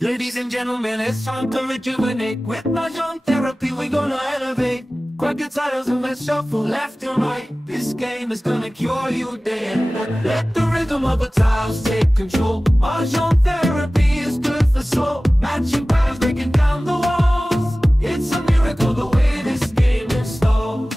Ladies and gentlemen, it's time to rejuvenate. With Mahjong therapy, we're gonna elevate. Grab your titles and let's shuffle left and right. This game is gonna cure you day and night. Let the rhythm of the tiles take control. Mahjong therapy is good for soul. Matching patterns, breaking down the walls. It's a miracle the way this game installs.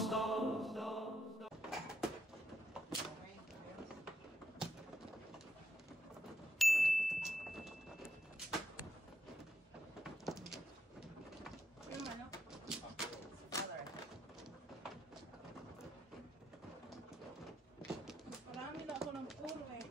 Marami na ako ng puro eh.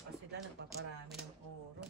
Kasi sila nagpaparami ng oro.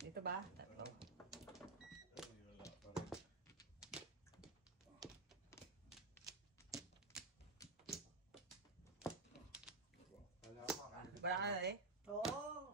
Dito ba? Wala ka na eh? Oo.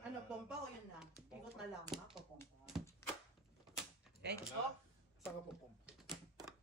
Ano, pompa o yun lang? Ikot na lang ha, pompa. Okay? Oh, Saan ka pupump?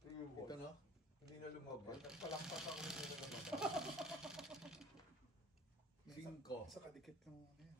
Ito no? Hindi na lumabas. Palakpas ako hindi na lumabas. 5. Sa kadikit ng ano yan.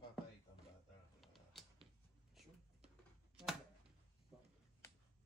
Patay kang bata. Sure.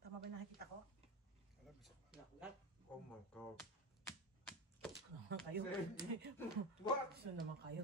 Tama ba yung nakikita ko? Alam, isa pa. lakulat. Oh my God. Kayo. What? Gusto naman kayo.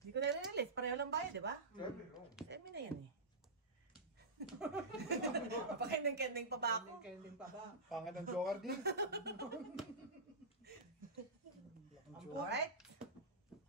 Hindi ko na-release. Pareho lang bayad, di ba? Sabi, oh. Semi na yan eh. Papakending-kending pa ba ako? Kending pa ba? Pangat ng joker din. Alright.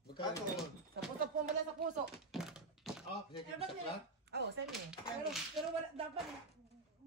Magkano yun? Sa puso po mula sa puso. Ah, sige, Pero ba't isa nila- pa? Oh, semi eh. Pero wala, dapat Dapat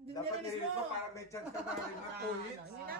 dinirelease nilip mo. mo para may chance ka na rin na 2 hits. Hindi na.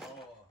Oo.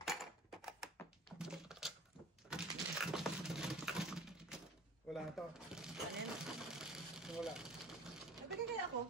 Wala na to. Alin? Wala. Nabigay kaya ako?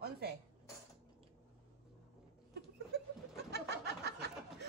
11.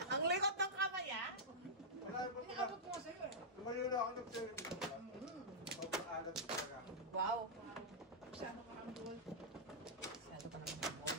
Ang likot ng kamay ah. Wala yung pati Inaabot ko nga sa'yo eh. Tumayo na ako nag-television. Sobrang alat talaga. Wow. Masyado ka ang gold. Masyado pa naman ang ball.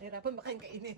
Hirapan ba kayong kainin?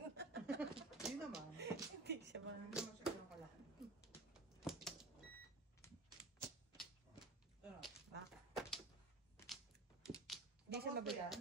Hindi naman. Hindi siya ba? Hindi naman siya ng kalaki. Baka. Hindi siya mabilan?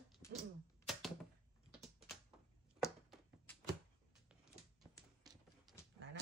Ano?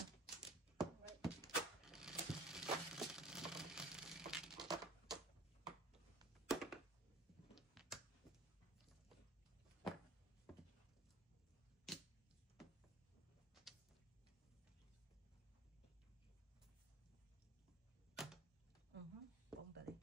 Bongga rin.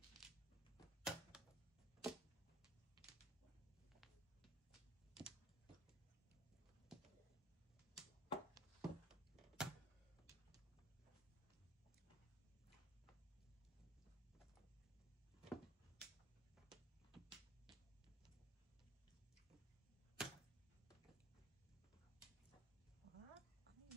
What? Ano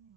mo?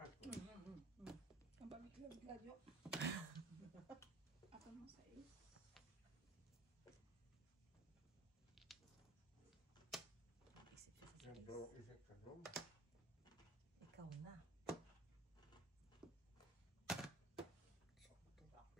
Alis pa lang mo. Ang pamiglag-gladyo. Ako mo sa is. Isip siya sa Yan face. bro, isip ka bro. Ikaw na. Pip card.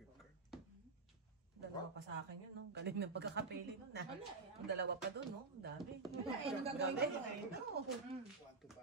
Dalawa pa sa akin yun, no? Galing ng pagkakapili nun, na. Wala eh. Ang dalawa pa doon, no? Ang dami. Wala eh. Ang gagawin ko Gabi. eh. Oo. 1 to 5.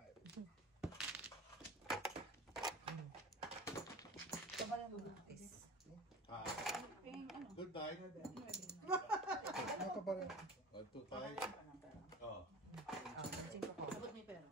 Ito ba lang mga Is. Ah, ano? good night. Pwede. Ano ka ba rin? 1 to 5. Oh. Ah, sino ko? Sabot may pera.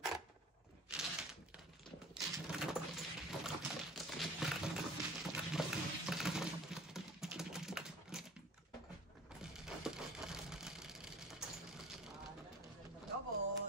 Double.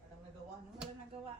Walang nagawa, no? Wala nagawa.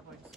Awards.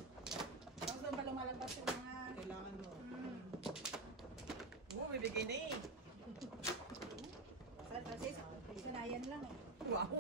Wow.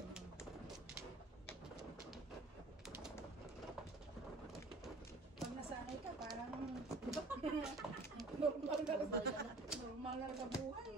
Pag nasanay ka, parang normal na sa buhay.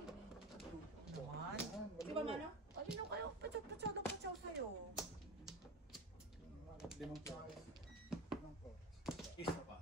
Naman. Di ba, Mano? Ano kayo? Patsaw na patsaw sa'yo. Limang flores. Isa pa.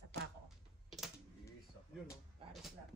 Sa pako. Isa pa. Yun o. Paris lang.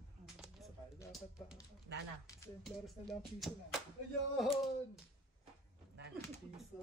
Isa pa. Dapat pa. Nana. Yung flores na lang, piso na. Ayun! Nana. Piso.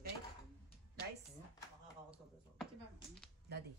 Okay? Dice? Makakakotobos. Di ba? Daddy.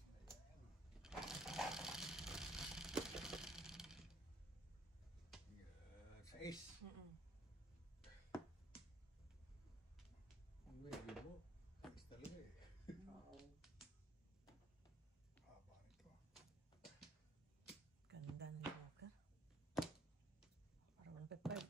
Sa ace. Ang wili mo. Ace talaga eh. Haba nito. Ganda ng poker. Para 155.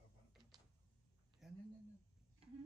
Haba na pala. Yan.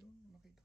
Yung nakita.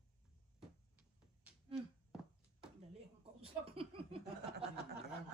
Dali akong kausap. Yan.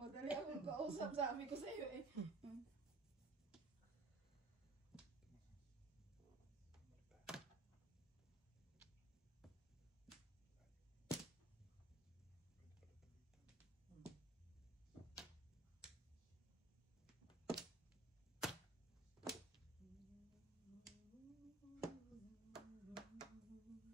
Madali akong kausap, sabi ko sa'yo eh.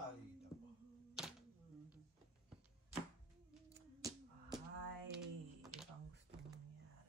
Ay, nako. Ay, ibang gusto mangyari.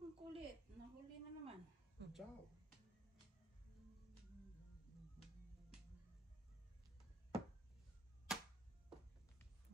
Ang kulit. Nahuli na naman. Ciao.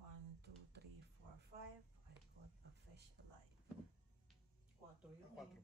One, two, three, four, five. I got a fish alive. 4 yun Ang 4 eh. ba?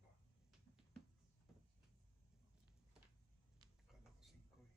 Akala ko 5 eh.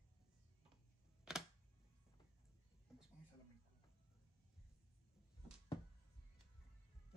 Mas mga salamin ko.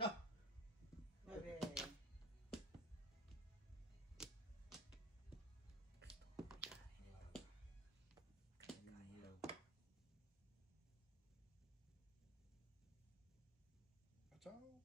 Ah! Bebe. Ciao. Oh.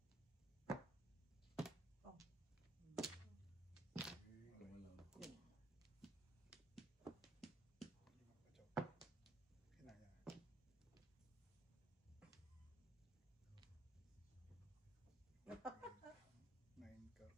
Nine card.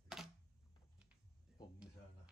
Pog na sana.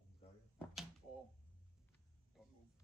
Pog tayo. Oo. Don't move.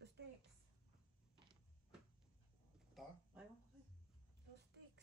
2 sticks. Ta? Ayaw ko rin. 2 sticks.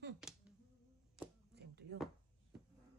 Same to you.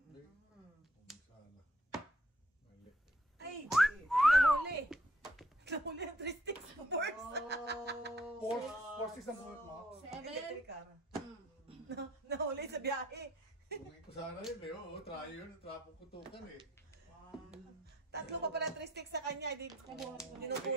Hindi. Pog na sana. Mali. Ay! Nahuli! Nahuli ang 3 sticks po, Borgs. Four six ang buhat mo. 7. Nahuli sa biyahe. Pugin ko sana yun eh. Oo, try yun. Trapong kutukan eh. Tatlo pa pala 3 sticks sa kanya. Dinubuo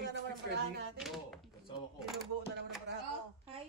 na naman ang parahan natin. Oo, kasawa ko. Dinubuo na naman ang parahan ko. Oh, hi.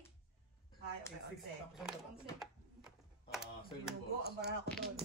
Hi, okay, Six onse. tapos ang dalawa. Onse. Seven Dinubuo ang balls. parahan ko doon.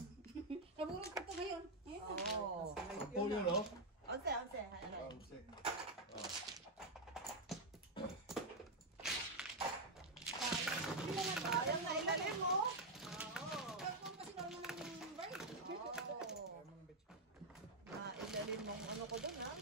Nabulog ko ito ngayon. Ayan. Oo. Ang pulo, no? Onse, onse. Hi, hi. Six. Sayang na ilalim mo. Huwag kasi naman ng bird. Oo. Ilalim mo ang ano ko doon, ha?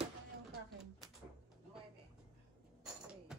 Ayaw sa akin. Okay.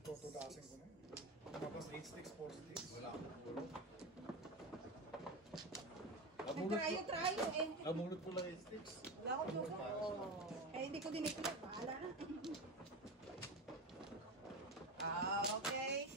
Tutudasin ko na yun. Tapos 8 sticks, 4 sticks. Wala akong pulo. Trayo eh. Namunod ko lang yung sticks. Wala akong joker. Eh, hindi ko diniklat. Bahala na. Okay.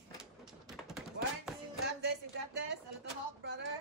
Words, you got this, you got this. A little help, brother.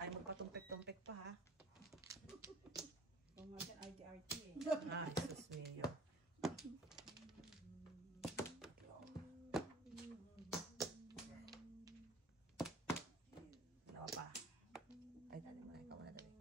Ay, magpatumpik-tumpik pa, ha? Kung nga siya RT eh. Ah, Jesus mio. Dalawa pa. Ay, dali mo na. Ikaw muna, dali.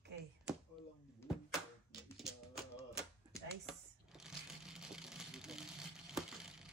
Okay. Walang buhay na isa. Nice.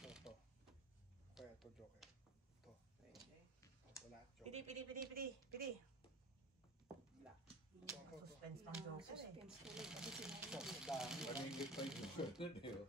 Ito. Kaya ito, Joker. Ito. Ito lahat, Joker. Pidi. Suspense pang joker, eh. Suspense tuloy kasi sinabi. Ito, dami. Manigit pa yung joker na yun.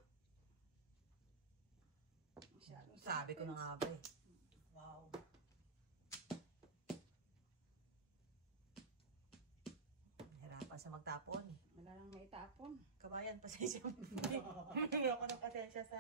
Masyadong Sabi ko na nga ba, eh. Wow. Hirapan sa magtapon. Wala nang naitapon. Kabayan, pasensya mo. Hindi ako ng pasensya sa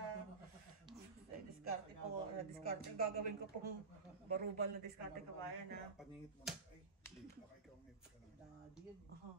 diskarte po. Diskarte. Gagawin ko pong barubal na diskarte, kabayan, ha. Paningit mo na. Ay, hindi. Baka ikaw ngit ka lang. Daddy yun. Aha.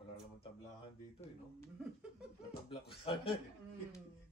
Wala namang tablahan dito eh, no? Natabla ko sana eh.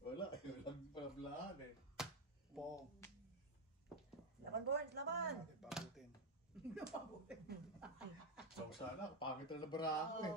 Wala eh, walang tablahan eh. Pong. Laban, Borns, laban! Natin pabutin. So sana, pangit na nabara ako eh.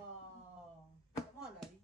Come on, Larry.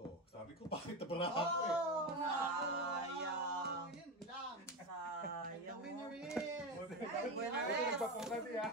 Oh, sabi ko, pangit na bara ako eh. Sayang. Yun lang. Sayang. Winner is... The winner is... Nagpapungan niya.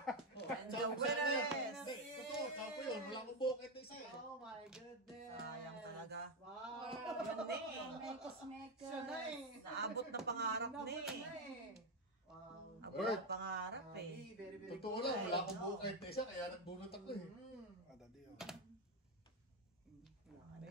And the winner is... Totoo, sabi yun, wala akong bukit na isa eh. Oh my goodness. Sayang talaga. Wow. Yun na eh. Mekos. Siya na eh. Naabot na pangarap na Nabot eh. na eh. Wow. Abot na pangarap eh. Very, very Totoo lang, wala akong bukit na isa, kaya nagbunot ako eh. Ah, daddy, oh.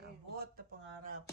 Abot na pangarap.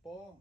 Pong.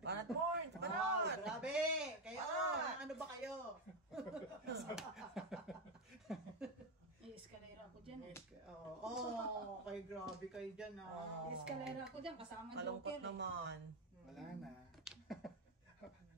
Banat Borns, Wow, banat! grabe! Kayo, ano ba kayo? May eskalera ako dyan eh. Okay, grabe kayo dyan ha. May eskalera ako dyan kasama Malungkot Joker eh. naman. Wala na.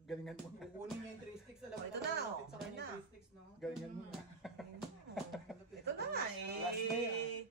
Galingan mo na. Kukunin niya yung 3 sticks. Alam Oh, mo ito na, na, oh. sa kanya Ito na. yung 3 sticks, no? Galingan mo na. Ito na nga Last na eh.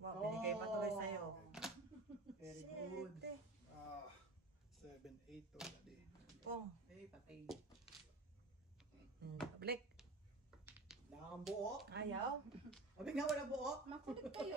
Wow, binigay pa tuloy sa'yo. Very good. Ah, 7-8 to, daddy. Pong. Eh, patay. Balik. Nakakang buo. Ayaw. Sabi nga wala buo. Makulit kayo.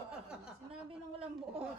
Sinabi nang walang buo.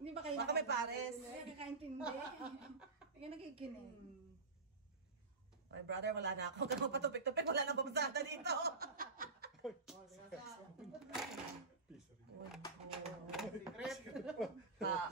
Hindi ba kayo Baka may pares. Hindi nakaintindi. Hindi ka nakikinig. My brother, wala na ako. Huwag kang patupik-tupik. Wala na babasada dito. Secret. Ano na.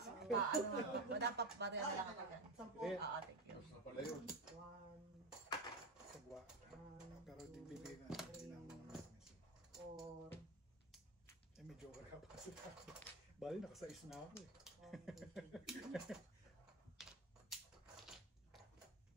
Wala pa pareha na lang ako dyan. Aatik yun. Ano pala yun? 1, Sagwa. Pero di bibigyan. Hindi lang mga business. 4, Eh, may joker ka pa sa tayo. Bali, nakasais na ako eh.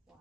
1,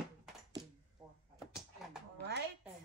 2, 3, 4, 5, 10. Alright. 10.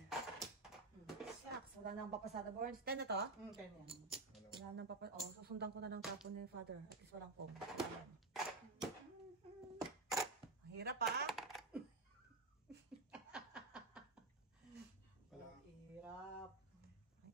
Shucks. Wala nang papasada boards. 10 na to. Kaya yan. Wala nang papasada. Oh, susundan ko na ng tapon ni father. At least walang pong. Ang hirap ah. Wala.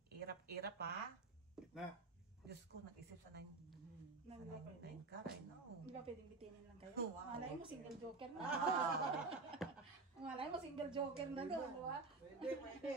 Hirap. Hirap ah. Gitna. Diyos ko, nag-isip sa 9. Hindi ba pwede? 9 car, I know. Hindi ba pwedeng bitinin lang kayo? Wow. Malay mo single joker na. Malay mo single joker na doon, di ba? Pwede, pwede.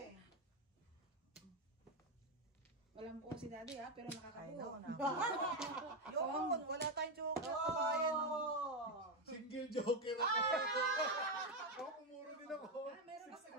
Walang buo si daddy ha, pero I know nakakabuo. na. Yun, wala tayong joker. Kabayan. Oh! Single joker ako. Ako, pumuro din ako. Ah, meron ka pa.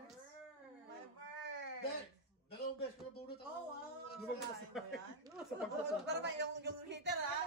My bird. Dad, dalawang beses ko nabunot ako. Oh, wow. Ano ba Saan mo yan? Oh, para ba yung hitter ha?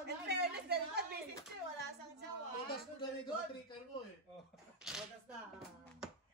In fairness, dahil sa business ko, wala sang jowa. Todas mo galing ko sa trigger mo eh. Oras na.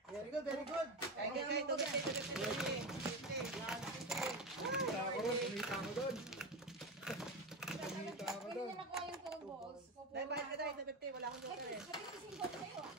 Very good, very good. Okay, tugit. Kumita ako ron, kumita ako doon. 50, wala akong joker eh. Sabi ko single kayo ah.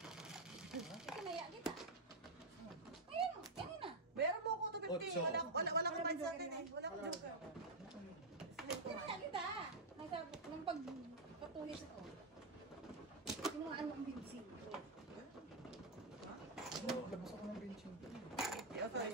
Ikinaya kita. Ayun, kanina. Bayaran mo ako 250. Otso. Wala ko bayad sa akin eh. Wala akong joker. Ikinaya kita. Nung pagpatulis ako. Sinuhaan mo ang binsing ko. Labas ako ng benching. Sorry,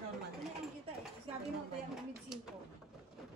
normal. Ikinaya kita eh. Sabi mo kaya mo binsing ko.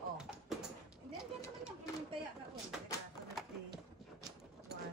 Oh. Hindi, hindi naman yung pinagtaya ka ko. Teka, 250. 1, 2,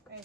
3. Eh,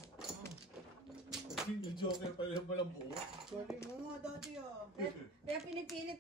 Yung joker pala yung walang buo. Sorry mo nga, daddy ah. Kaya pinipilit.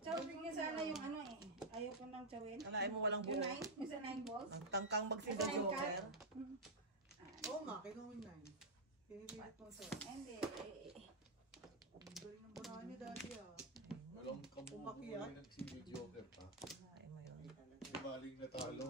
Chawin niya sana yung ano eh. Ayaw ko nang chawin. kalahin mo walang Yung buo. 9, yung sa 9 balls. Ang tangkang Sa magsingle 9 joker. card. Oo nga, kaya gawin 9. Pinipilit mo sa. Hindi. Ang galing ng burahan ni daddy ah. Walang kamubo Umakyat. na nag-single joker pa. Kalahin mo yun. Di baling natalo.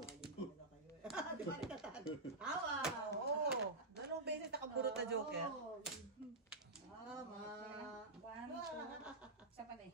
Di ba nagtatalo? Awa! Oo. Anong beses nakaburot na joker? Tama. 1, 2, isa pa eh.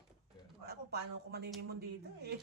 Ako, paano ko maninimon dito eh.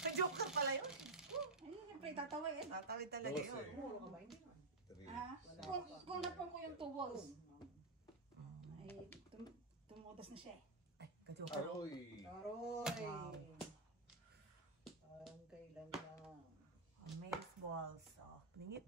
May joker pala yun. Ay, siyempre tatawa eh. Tatawid talaga yun. 12. Puro ka ba? Hindi nga. 3. Ah, kung napong ko yung 2 balls, ay tumutas na siya eh. Ay, ka-joker. Aroy. Aroy! Wow. Parang kailan lang. Amaze balls. Oh, ningit.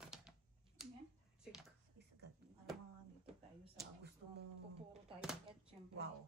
Yan. Sik. Ay, sagat. Ano mga Dito tayo sa gusto mong... pupuro tayo at siyempre. Wow.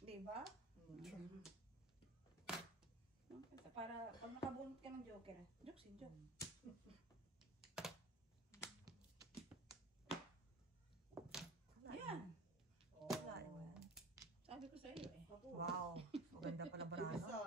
Diba? Para pag nakabunot ka ng joker, joke si joke. Yan. Kalahin mo yan. Sabi ko sa iyo eh. Ako. Wow. Maganda pala barano. Isa.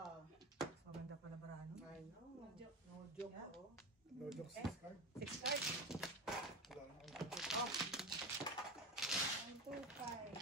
Maganda pala barano. I know. No joke. No joke Yeah. ako. No jokes this card. 6 cards. Wala na akong joke. Oh, 1, 2, 5.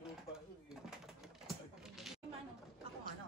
Yung pa yun eh. Ano? ako ano.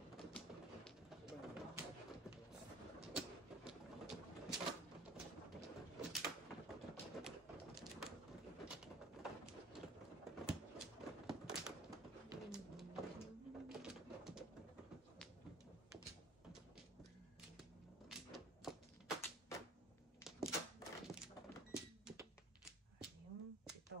Ito.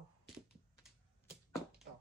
Ito.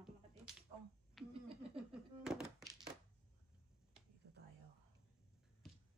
na ako nakatiis. Oh. Dito tayo.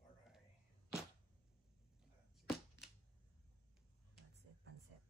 Alright. That's it, pansit.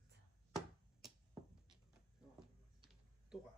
Ito ka.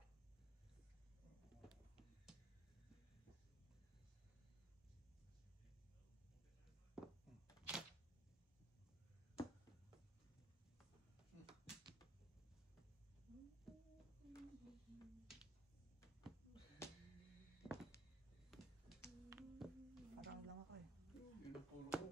Parang lang ako eh. Yun ang puro ko.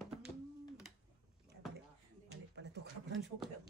Balik pala ito ka pala ng joker.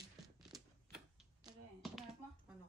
Pero eh, hanap mo? Ano?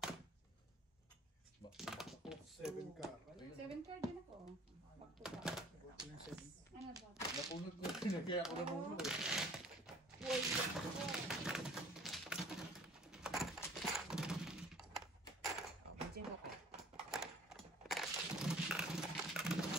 Ako, 7 car. Ayun. 7 card din ako. Back to back. Buti yung 7. Ano ba? Napulot ko. Kaya ako namulot eh. Oh, bitchin mo ko.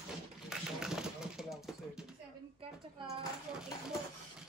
Parang pala ako 7. 7 card tsaka 48 book.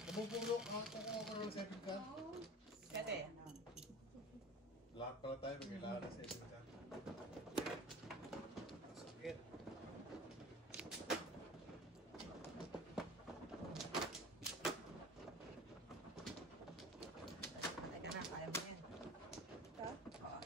Namupulot ako ako ng 7 car. Oo. Kasi, Lahat pala tayo may kailangan ng 7 car. Masakit. patay ka na, kaya mo yan. Ha? Oo.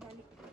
Balik ako.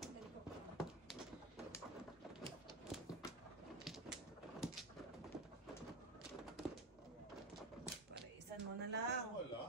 Paraisan mo na lang. Wala.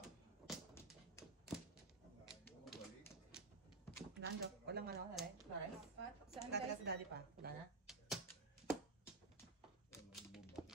Balik. Nando, walang ano, sorry. Sorry. At saan Kati guys? kasi daddy pa. Wala na? Walang bumalik.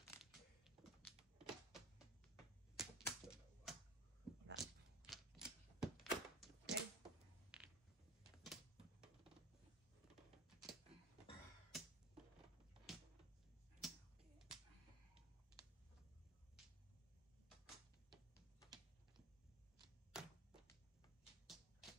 Wala. Okay.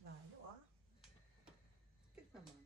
Layo ah. Cute naman.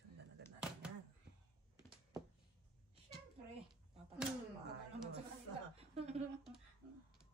Sundan agad natin yan. Siyempre. Tatanong ko na naman sa kanila.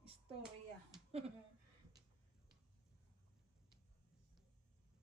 Istorya.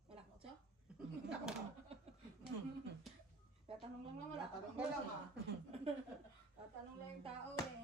Wala mo siya? Tatanong lang naman. Tatanong ka lang ah. Tatanong lang yung tao eh.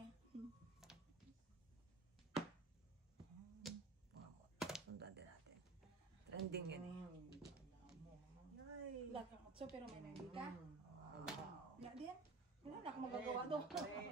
Mga mo. Sundan din natin. Trending yan eh. Yay. Wala kang otso pero may nandi ka. Wow. Wala din. Wala na akong magagawa doon.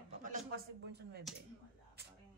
Papalagpas si Bunson Webe. Wala pa rin.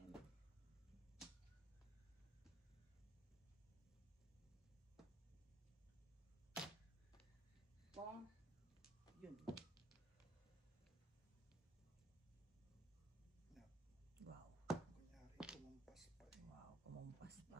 Pong. Yun. Wow. Kunyari, kumampas pa eh. Wow, kumampas pa.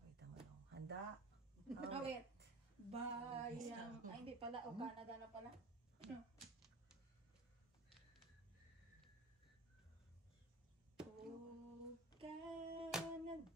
Wait ang ano. Handa? Awit. Bayang. Ay, hindi pala. O, Canada na pala. O, Canada.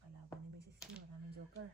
Kalaban ni Mrs. Lee. Maraming joker.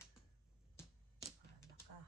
Halaka.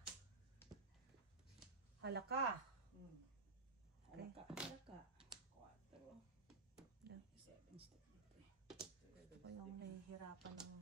Halaka. Halaka, halaka. 4. Ilan? 7 step. Ako yung nahihirapan ng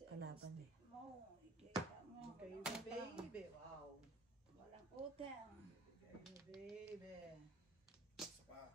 kalaban eh. Mo, ikita mo. Baby, baby. Wow. Walang utang. Baby, baby. Isa pa.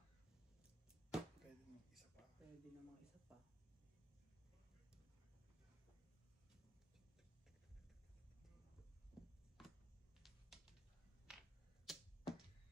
Pwede mo isa pa. Pwede namang isa pa.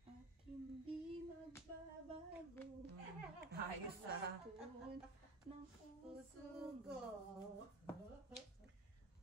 At hindi magbabago. Ayos ah. Tuhod ng puso ko.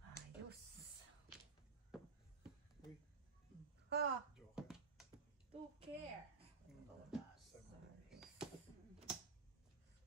Ayos. Uy, Ha! joker. To care.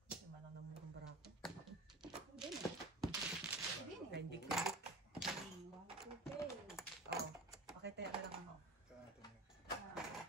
Kasi manang namurong barako. Din eh. Din eh. Kendik-kendik. Want to pay. Oo. Pakitaya na lang ako. Ito natin yun. Ah.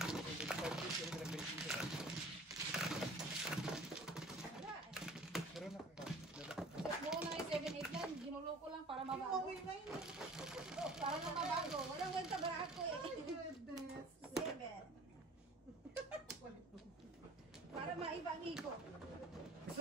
Pwede 5 days, pwede na may dito.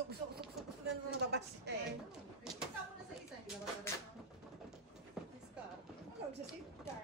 Gusto na nung nababas siya eh. Kita mo na sa isa, hindi naman talaga. Discard. Ano, sa safe car.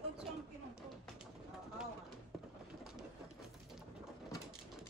Ang champion ko. Oo.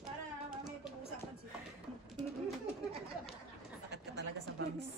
Para may pag-uusapan sila. Sakit ka talaga sa bangs.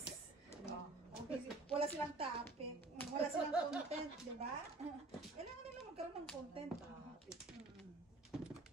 Okay, wala silang topic, wala silang content, di ba? Kailangan nila magkaroon ng content.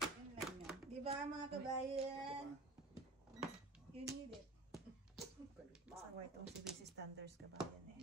Yun lang yan. Di ba mga kabayan? You need it. Sawa itong si BC Standards kabayan eh.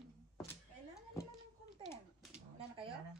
Kailangan nila ng content. Wala na kayo? Wala na.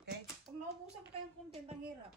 Okay? Pag naubusan ko kayong content, ang hirap.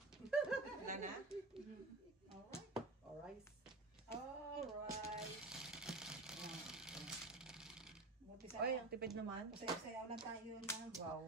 Wala na? Alright. Alright. Alright. Buti sa Oy, ang tipid naman. sayaw lang tayo na. Wow.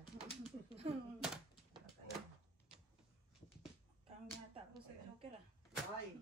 Kang yata ako sa Joker ah. Ay.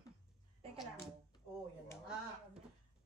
Teka lang. Oh, yan na nga.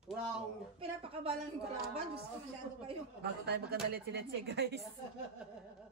Wow. Pinapakabalang yung kalaban. Diyos ko, masyado kayo. Bago tayo magkandalitsi-litsi guys.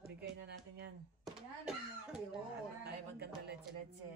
Bigay na natin yan. Yan ang mga Bago kailangan. tayo magkandalitsi-litsi.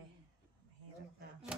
Mahirap na.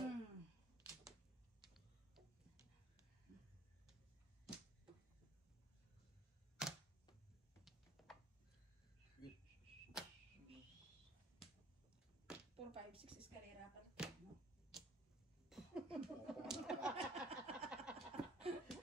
Four, five, six escalera pala.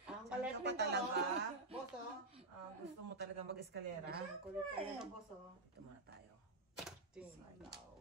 Ang Saan kulit ka pa nito. talaga? Boss, oh. Gusto mo talaga mag-eskalera? Ang kulit pa yan, boss, oh. Ito muna tayo.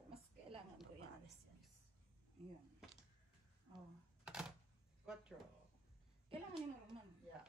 Mas kailangan ko yan. Paalis yan. Yun. Oh. Quattro. Kailangan niya marunong. Yeah.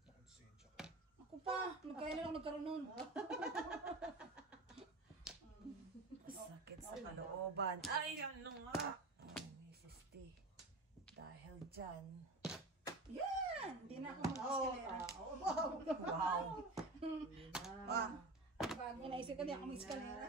Konsensya ka. Ako pa, nagkailan ako nagkaroon nun. Sakit sa kalooban. Ay, ano nga? Ay, Mrs. T. Dahil dyan. Yan! Hindi na ako Oh, mag-escalera. wow. Wow. Ah, Bago naisip ko, di ako mag-escalera.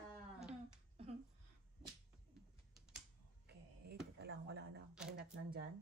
okay. Teka lang, wala na akong parinat nandyan.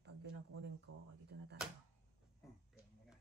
Pag yun ang kunin ko, dito na tayo. Kaya mo na.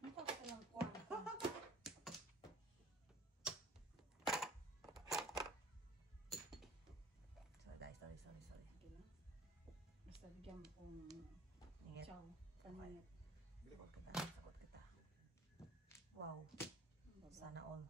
Mukha ko talang kwan. Sorry. Basta bigyan mo kong Ingat. chow. Paningat. Sakot kita. Wow. Sana all.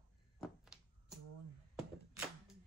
Yun.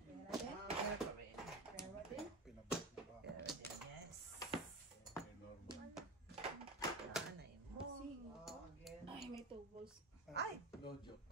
Pera din? Pera din? Pinabot mo ba? Pero din, yes. Okay, normal. Nanay mo. Cinco. Again. Ay, may two balls. Ay! No joke.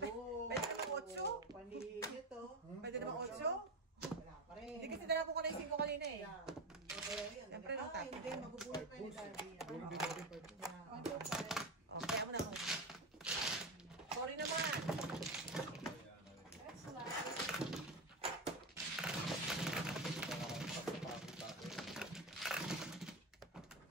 Oh. Pwede naman otso? Panigit, oh. Pwede naman 8? Wala pa rin. Hindi kasi tinapon ko na yung 5 kanina eh. Yeah. Okay, yun. Siyempre, nung Ah, hindi. Magubulot na ni Daddy. Puro di ba rin pa ito? Yeah. One, two, five. Oh, kaya mo na ako. Sorry naman. That's nice.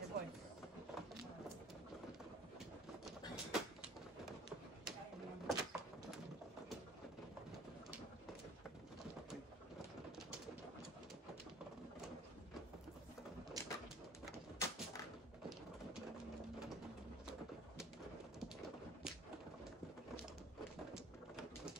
Eh, boy. Kaya mo yan.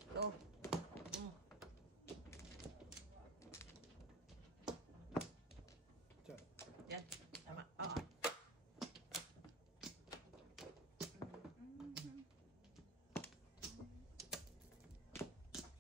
Ito. Mm. Diyan. Yan. Tama. Oo.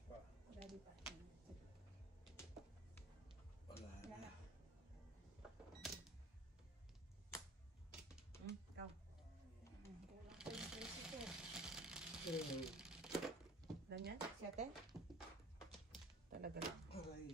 Pa. Daddy pa. Wala na. Ikaw. Kulang pa yung presyo ko. Ganyan? Siyete? Talaga lang. Aray.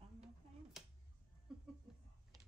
Angat na yun.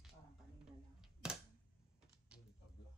Parang kanina lang. Yung tabla.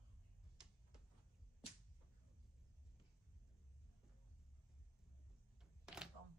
Itong.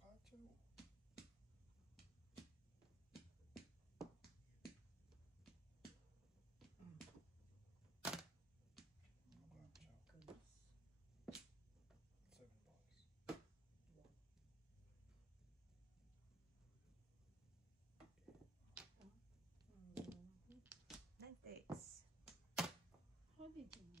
tinda.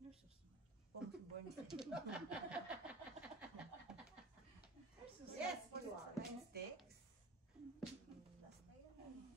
You're so smart. Born You're so Yes, smart. you are. 9 sticks. Last na yun. Otso din.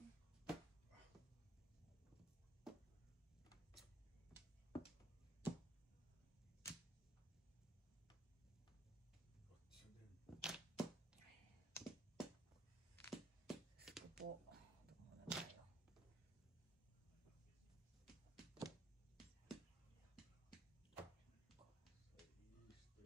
Gusto po. Ito muna tayo.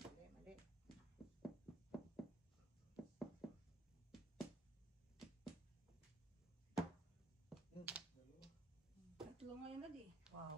Mali, mali. Dalawa. Tatlo ngayon na di. Wow.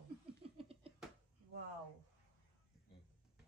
Wow.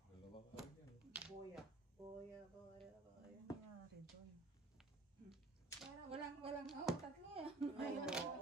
Dalawa ka rin yan. Boya. Boya. Ano nangyari doon? Parang walang, tatlo yan.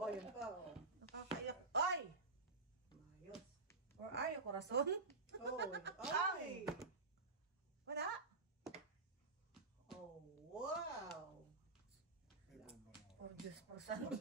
Yun pa. Nakakaiyak. Ay! Mayos. Where are you, corazon? Ay! Wala. Oh, wow! May bomba na ako. Oh, Diyos po santo.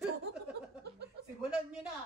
Simulan nyo na!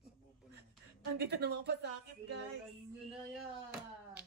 Sa bomba na ako. Andito na mga pasakit, Simulan guys. nyo na yan!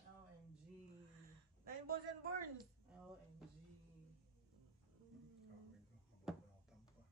OMG! 9 balls and burns. OMG! Kawin ko. Mabomba na ako tampa.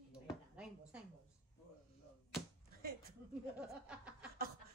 Ayan na, 9 balls, 9 balls. Wala.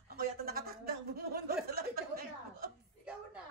Ako yata nakatakda. Bumunod sa lahat ng Ikaw na! 9 balls. Ikaw na!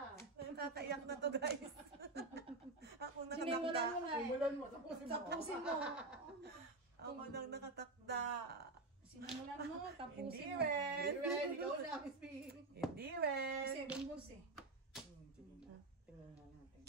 Nakakaiyak na to, guys. Ako Sinimulan mo nakatakda. na eh. Simulan mo, tapusin mo. Tapusin mo. Ako nang nakatakda. Sinimulan mo, tapusin Hindi mo. rin. Ren, ikaw na, Miss B. Hindi rin. 7 balls eh. Sige na, tingnan na natin.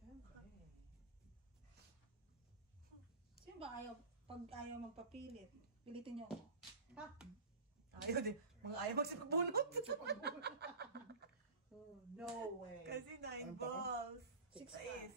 May pink mas B. Sino ba pag ayaw magpapilit? Pilitin niyo ako. Ayaw din. Mga ayaw magsipagbunot. Oh, no way. Kasi 9 Ano pa? balls. 6 6.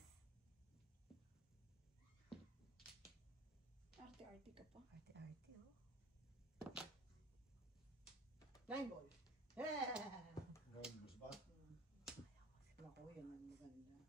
Arte-arte ka pa. Arte-arte, oh. 9 balls. Yeah! Ngayon, bus ba? Naku, yan ang maganda. Ayaw magsipagbunot.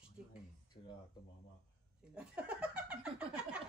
Stick. Sila tumama. Sila.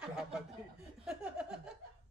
Dapat eh.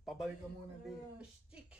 Pabalik ka muna, di. Stick.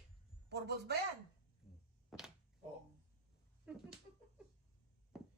4 balls ba yan? Oh.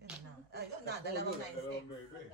Yun na. Ay, yun na. Dalawang 9 Dalawang sticks. bebe.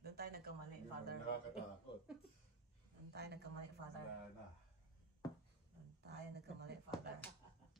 Doon tayo nagkamali, Yun ang Father. nakakatakot. Doon tayo nagkamali, Father. Wala na. Doon tayo nagkamali, Father.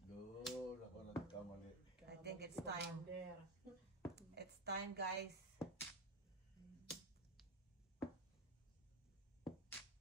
Doon ako nagkamali. I think it's time. Commander. It's time, guys.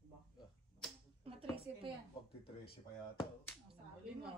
Ba? Mga 13 pa yan. Magti-13 pa yata. Oh. Ang sabi mo.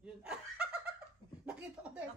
Yun. Nakita ko din.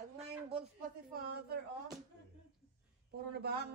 Nag 9 balls pa si Father, oh. Puro na ba ang...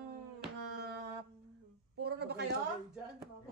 puro na ba kayo? Bagay dyan, mama.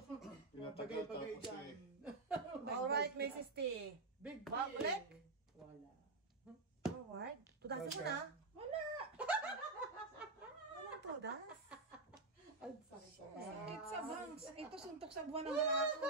Pinatagal Bagay tapos dyan. eh. Alright, Mrs. T. Big Wow, deal. ulit? Wala. Alright. Tudasin mo na. Wala. Walang tudas. Ang sakit. Sakit sa bangs. Ito suntok sa buwan ng malako.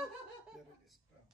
There it is. Shit.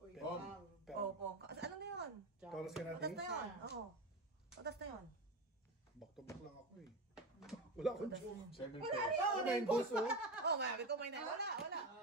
Uy, Pom. ang Oh, oh. Ano na yun? Toros ka na, Tudas di? na yun. Oo. Tudas na yun. Back to back lang ako eh. Wala akong joke. 7 Wala pairs. rin. Oh, 9 balls oh. Oh, mabi ko may na. Wala.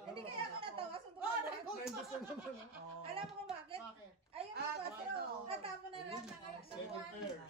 Hindi kaya ako natawa. Suntok sa buwan. 9 balls na naman ah. Alam mo kung bakit? Bakit? Ayun Ah, ang kasi wow. natapon na lahat ng 7 buwan. pairs.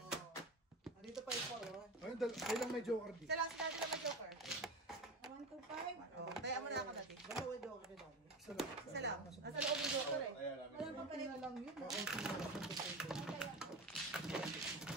Andito pa yung paro. Ayun, kailang may joker di. Isa lang, sinabi naman joker. 1, 2, 5. Oh, taya mo na ako natin. Dalawa yung joker ni Dami. Isa lang. Isa lang. Nasa loob yung joker eh. Ayan namin. Wala pang palit. na lang yun. ah.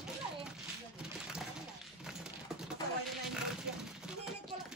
Wala eh. Masaway na 9 balls yan. Hindi, ulit wala.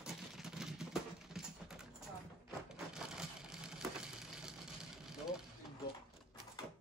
Dok, indok.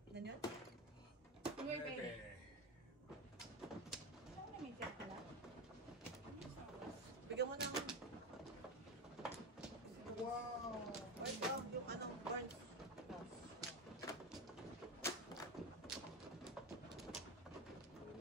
Ilan yun? Tuloy pa Pepe. eh. Alam mo na may check pala. Bigyan mo ng Wow. white dog yung anong burns.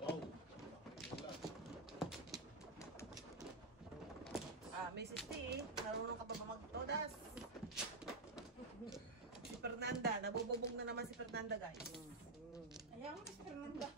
Wow. Mrs. T, marunong ka pa ba magtodas? Si Fernanda, nabubugbog na naman si Fernanda, guys. Ayaw mo, Mr. Fernanda.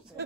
pulbuso.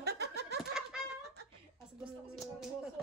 As gusto ko si pulbuso.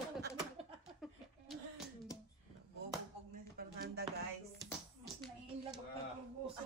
Bubog na si Fernanda, guys. Mas nai-inlove ako kay pulbuso.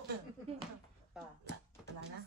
Pa. Wala na?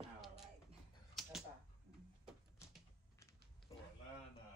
Alright. Pa. Wala na.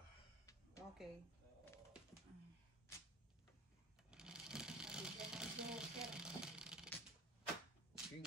Okay. Bigyan ng joker. 5.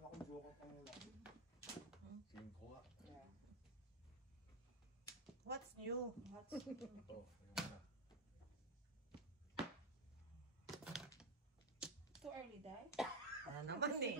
Akong joke ang nila. 5 nga. Yeah. What's new? What's Ito, yung na. too early, Day? Ano naman eh.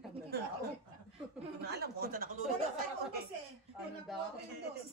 Ano daw? Hindi ko na alam kung saan nakalulog Wala sa sa ako eh. kasi. Ano Wala daw? po yung dos.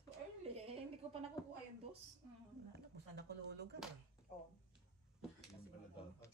Too early eh. Hindi ko pa nakukuha yung dos. Wala alam kung saan nakalulog eh. Oh. Yung baladahan.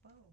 Wow.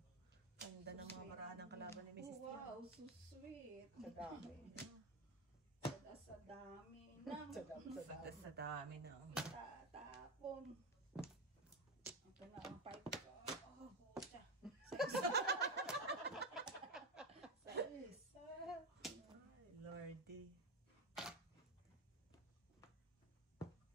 Ganda ng mga paraan ng kalaban ni Mrs. Oh, wow, so sweet. Sa dami. Sa dami ng Sa dami. Sa dami na. tatapon. Ito na ang pipe ko. Oh, pucha. Sais. Ay, Lordy.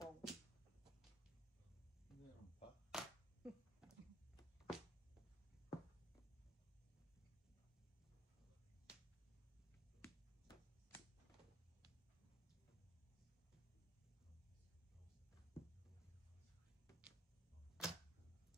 Oh. Meron pa.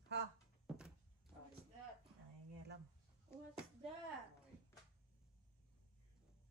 Ha? What's that? Nangingilam. What's that?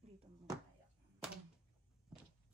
Dito mo kaya.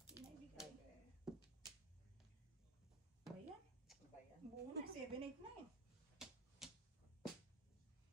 Pinaibigay. Ba yan? Ba yan? Buo na, 7, 8 na eh.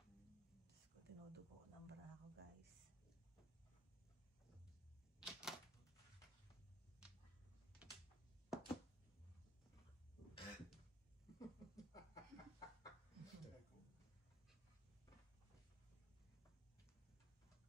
Diyos ko, tinudugo ko ng bara ko, guys.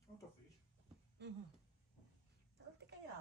Ano to, fish? Healthy kaya.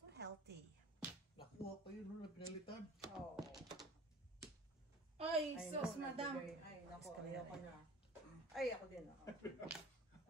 So healthy. Nakuha pa yun, no? Pinalitan. Oh. Ay, Ay, sos, no, madam. nagbigay. Ay, naku, Yes, ayoko kaya. na. Ay, ako din. Ako.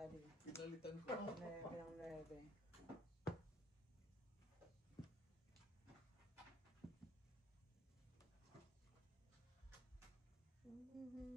Ay, Pinalitan ko. pinang 9.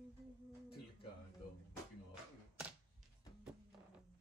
Delikado. Kinuha ko.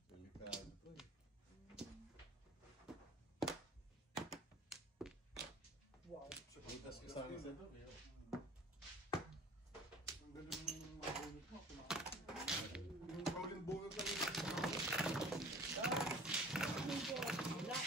Delikado ko eh. Wow. Butas ka sana sa doon eh. Ang ganda ng mga bunot mo. Yung rolling bunot lang yung Wala.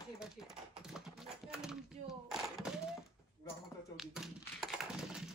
Ay. Bachi. Nakalinjo. wala kang magtatsaw dito.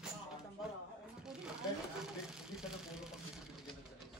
Katambara. Ay, naku, di. Hindi ka na puro pag binibigyan ng tanis.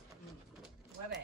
Webe.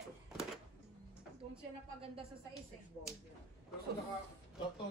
Doon siya napaganda sa sais eh. Balls. Pero kung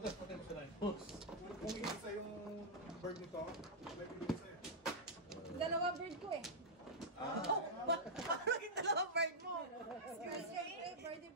Todas patay mo sa nine balls. kung isa yung bird nito, may pinili sa'yo. Dalawa bird ko eh. Parang yung dalawang bird mo. Excuse me. Birdie.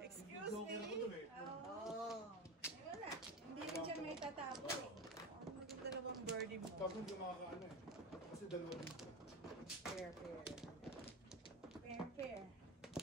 Excuse Joker ko me. dun eh. Oh. Ay, wala. Hindi rin siya may tatabo eh. Parang yung dalawang birdie mo. Tapos hindi makakaano eh. Kasi dalawa din. Fair. Fair.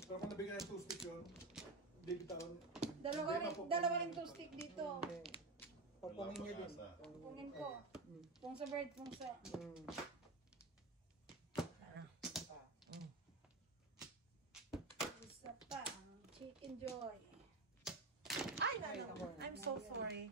Pero kung nabigyan ng 2 stick yun, hindi bitawan. Dalawa rin two stick dito. Hindi. Pupungin niya din. Pungin ko. Pung sa bird, pung sa... Isa pa. Chicken Joy. Ay, no. I'm so sorry.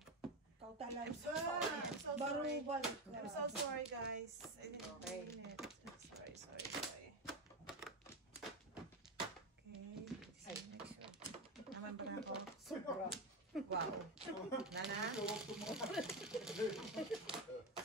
Ikaw talaga. I'm so sorry. I'm so sorry. Barubal. I'm so sorry, guys. I didn't Okay. mean it. I'm sorry. Okay. Just make sure. Naman ba na ako? Sobra. Wow. Nana?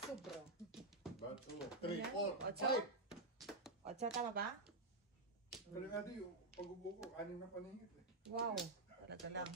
Sobra. 1, 2, 3, 4, Ocho? 5. Ocho, tama ba? Pero nga di, yung pag-ubo ko, 6 na paningit eh. Wow. Talaga lang.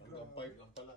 Hanggang 5 lang pala.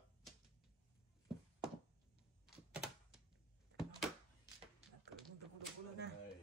Nagkagulo na. Ay.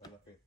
Malapit.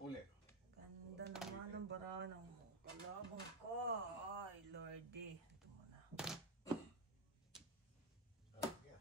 Uli. Ganda naman ng barahan ng kalabang ko. Ay, Lordy. Ito muna. Yeah.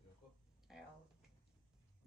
Ayoko. Ayaw.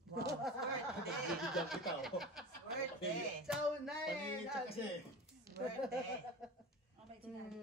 Wow, swerte. Bibigyan kita, oh. Swerte. So nice! Paningin ka kasi. Swerte. Okay, sinabi.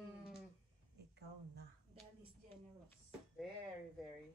Ikaw na. Dad is generous. Very, very.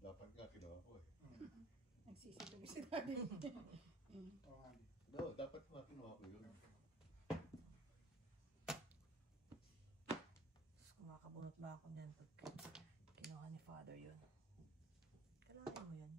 Dapat nga kinuha ko eh. Nagsisituloy si daddy. No, dapat nga kinuha ko yun. Tapos kumakabunot ba ako niyan pag kinuha ni Father yun? Kailangan mo yun.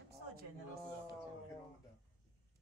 I'm so generous.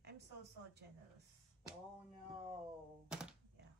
I'm so generous. Oh no. Yeah.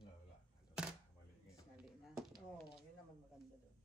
Wala. Ito, mali nga. Mali na. Oh, yun naman maganda doon.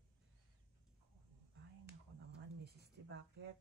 Ay, naku naman, Mrs. Tibaket.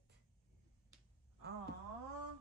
Aww.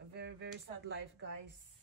A very, very sad life, guys.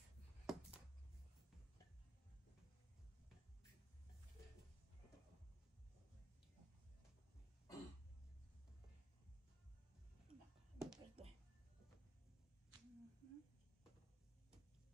Ito.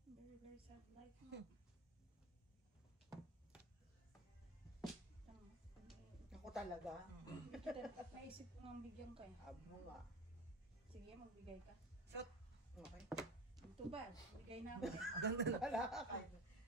Very, very sad life. Ako talaga. Naisip ko nang bigyan ka eh. Abo nga. Sige, magbigay ka. Shot. Okay. Ito ba? Bigay na ako eh. Wala.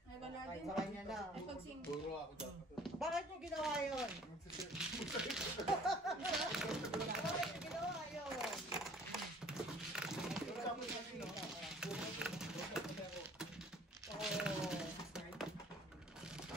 Ay, wala Kahit din. sa kanya na. Ay, pag sing... Puro ako dapat. Bakit niyo ginawa yun? Bakit niyo ginawa yun?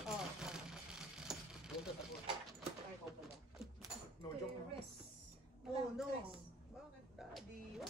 Oh. Ay, ikaw pala. No, joke lang. Tres. Oh, Walang no. tres. Bakit, daddy? Why?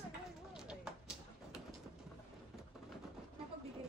Napagbigay.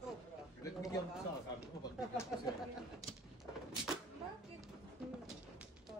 Sobra. Nagbigyan ko sa sabi ko, magbigyan ko siya. Bakit?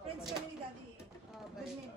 Friends kami ni daddy eh. Good name.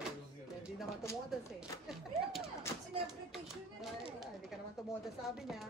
Hindi naman tumodas eh. Kaya nga, sinappretation niya na eh. Hindi ka naman tumodas, sabi niya.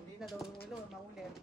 Hindi na daw maulit.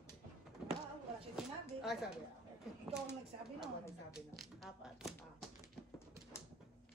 Wala siya sinabi. Ay, sabi. Ikaw ang nagsabi Ako nun. nagsabi na. Apat.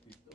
Dito.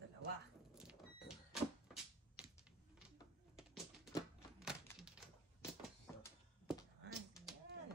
Dalawa. Ayan.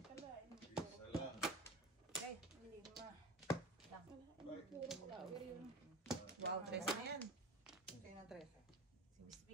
Akalain mo. Isa lang. Okay. Lima. Lang. Puro flower yun. Wow, tres na yan. Sino ang 13? Si Miss B.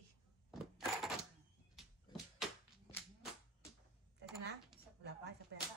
Kasi na? Wala pa, isa pa yata.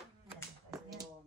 Ayan, tres na yan. Yun.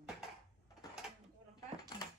Kulang pa?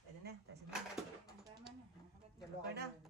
Pwede na, tres na. Ang tama na. Dalawa Okay na. yun.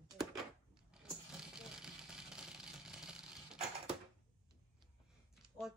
8.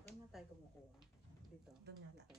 Doon na tayo kumukuha. Dito. Doon yata. Dito.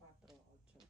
4, 8.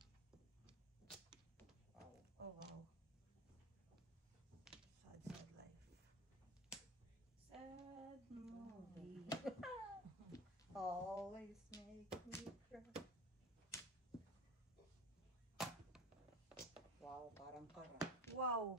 Wow. Oh, wow. Sad, sad life. Sad movie. Always make me cry. Wow, parang kara. Wow.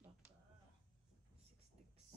Baka 6 sticks.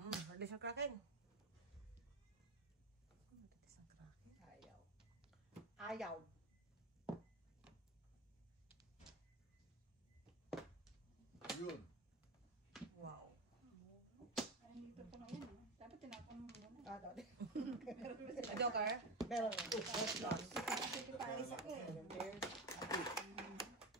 Matitis ang kraken. Matitis ang kraken. Ayaw. Ayaw. Yun. Wow. Ay, dito pa na yun. Dapat tinapon mo muna. Dati. A joker? Meron. Kasi paris ako eh.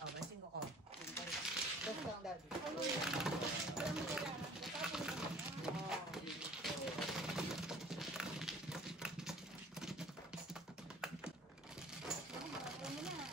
Oh, may 5 ko. Basta lang, daddy. Ano yun? Wala mo kailangan. Natapon mo muna. Wala mo na.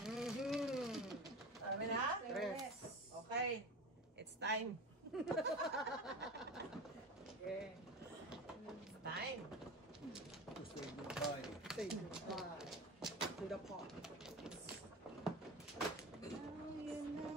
Mhm. Sabi na? time. Yeah. It's time. To say goodbye. Say goodbye to the pot. Yun na.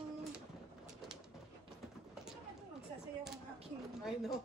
Ano magsasayaw ang aking I know.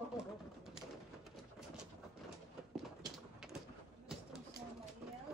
gustong sumayaw.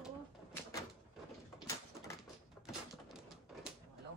Hello.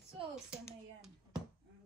Salsa na yan. Ang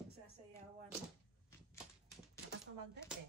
magsasayawan. Basta magnet eh.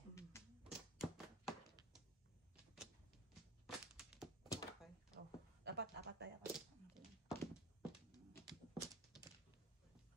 Okay. Oh, apat tayo.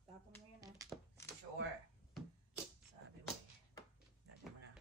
Tapon mo yun ah. Sure. Sabi mo eh. Dali mo na.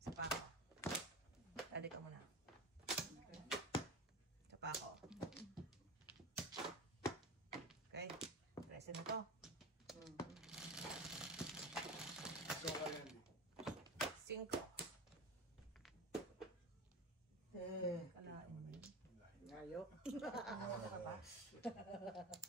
Sa pako. Dali ka muna. Sa pako. Okay. Press na to. So, Randy. 5. Kalain mo yun. Ngayo. Ano ka pa?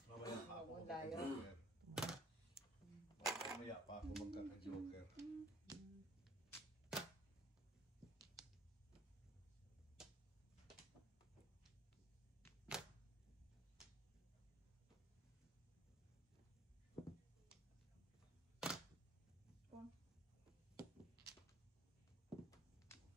Mamaya pa ako Ang layo. magkaka-joker. Mamaya pa ako magkaka-joker.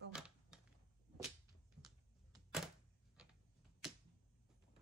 Oh.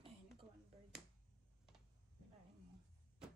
Ay, nag-convert. Ay, mo.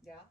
Yeah.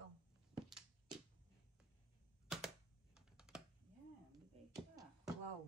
Oh. Yan, bigay ka. Wow.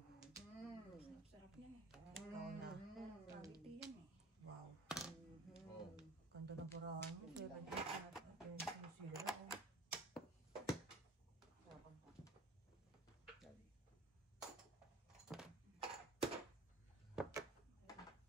Sarap yan eh. Ikaw na. Quality yan eh. Wow. Oh. Ganda ng parahan mo. 7, 8, 9, 10, 0.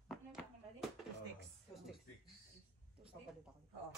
Ano yung pakalali? 2 sticks. Two sticks. Two stick? Papalit ako. Oo.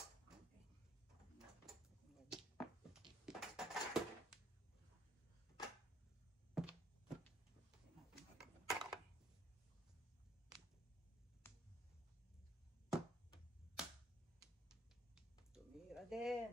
Tumira din.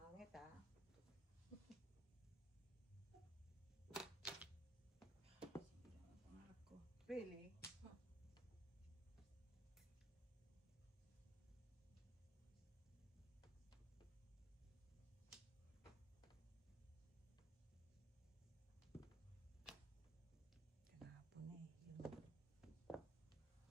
Pangit ah. Pangarap ko. Really?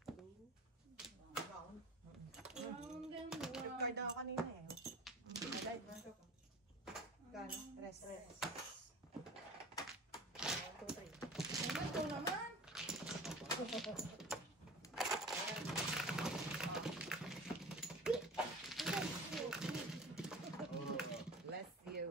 Kahapon eh. Round. Round and Yung card round. ako kanina eh. Live na. Gano? Tres. Tres. 1, 2, 3. Naman, ikaw naman. Bless you.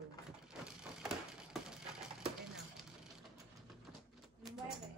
Enough. Nueve.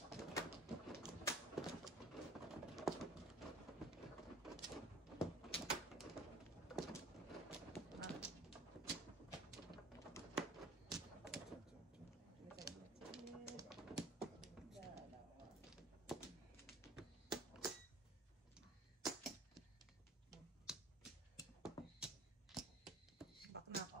Back na ako.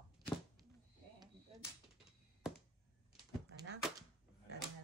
Okay, good. Ana? Ana.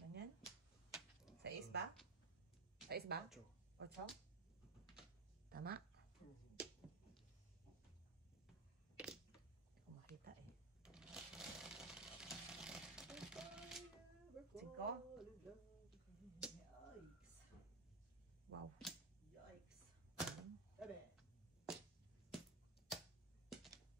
Ganyan? 6 ba? 6 ba? 8? Tama? Hindi ko makita eh. 5? Yikes. Wow. Yikes. Sabi.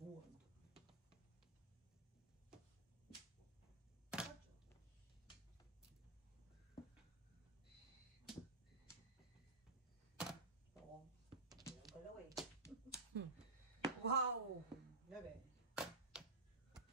One. Wow! Gabi.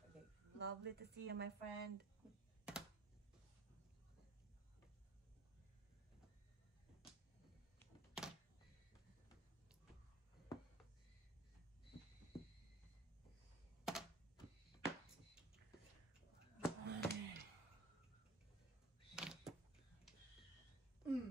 Okay. Lovely to see you, my friend. Mm.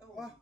Oh. Ah!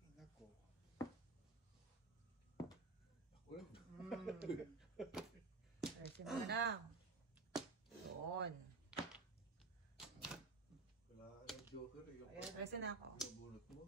Ina ko. Ako rin. Resin mo na. Doon. Wala ka ng joker eh. Yung Ayan. Resin na ako. bunot mo.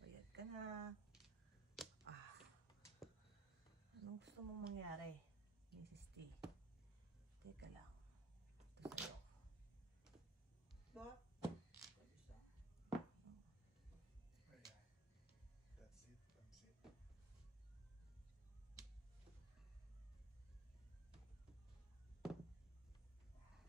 Bayad ka na. Ah. Anong gusto mong mangyari, Mrs. T? Teka lang. Ito sa'yo. Ba? Ayan. That's it. That's it.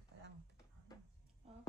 Teka lang. Ah.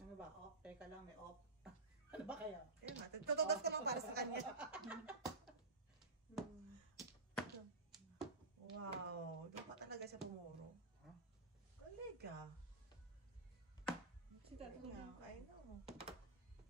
Ano ba? Off? Teka lang, may off. Ano ba kaya? Eh, tutugas ko lang para sa kanya. Wow. Doon pa talaga siya pumuro. Huh? Galing ah. Si Tato nga. I know.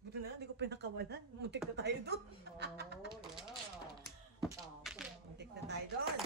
Buti na lang, hindi ko pinakawalan. Muntik na tayo doon. Oh, yeah. Tapos. Muntik na tayo doon.